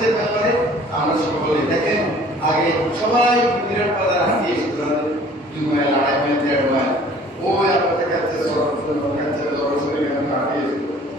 স্বাস্থ্যের ব্যাপারে আমরা সকলে দেখেন আগে সবাই বিরাট বাজার হাঁটিয়ে এসেছিলাম 2 মাইল 2.5 মাইল 3 মাইল ওই আপনাদের কাছে হাঁটিয়ে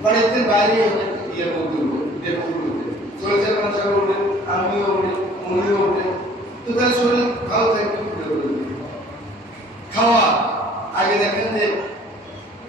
বাড়িতে বাইরে ইয়ে চলেছে মানুষের উঠে আমিও উঠে উনিও উঠে তো তাহলে শরীর ভালো থাকবে খাওয়া আগে দেখেন যে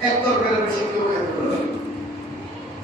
এক তরকারি বেশি কেউ খেতে পারে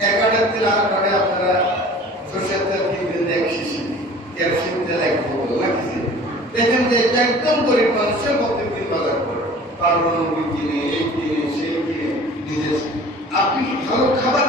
এক আটার তেল আর কাটে আপনারা সরষের তেল কিনবেন এক শিশি ক্যালসিয়াম তেল এক বোতল নাকি দেখেন যে এটা একদম গরিব মানুষের প্রত্যেকদিন বাজার করে পারবন কিনে এই কিনে সেই কিনে নিজের আপনি ভালো খাবার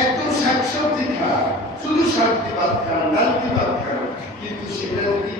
একদম শাকসবজি খান শুধু সবজি ভাত খান ডালটি ভাত খান কিন্তু সেটা যদি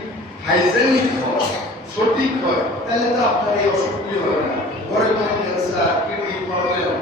হাইজেনিক হয় সঠিক হয় তাহলে তো আপনার এই অসুখগুলি হবে না ঘরে ঘরে ক্যান্সার কিডনি প্রবলেম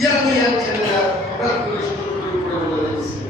ইয়াং ছেলেরা হঠাৎ করে শুরু করে বলে দিচ্ছে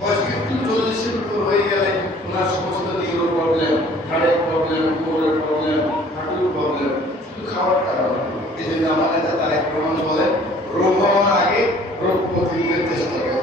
বয়স একটু 40-এর উপর হয়ে গেলে ওনার সমস্ত নিউরো প্রবলেম হার্টের প্রবলেম কোরের প্রবলেম হাঁটুর প্রবলেম শুধু খাওয়ার কারণে এই জন্য আমাদের তারা প্রমাণ বলেন রোগ হওয়ার আগে রোগ প্রতিরোধের চেষ্টা করো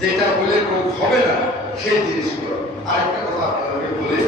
যেটা বলে রোগ হবে না সেই জিনিসগুলো আরেকটা কথা আপনাদেরকে বলে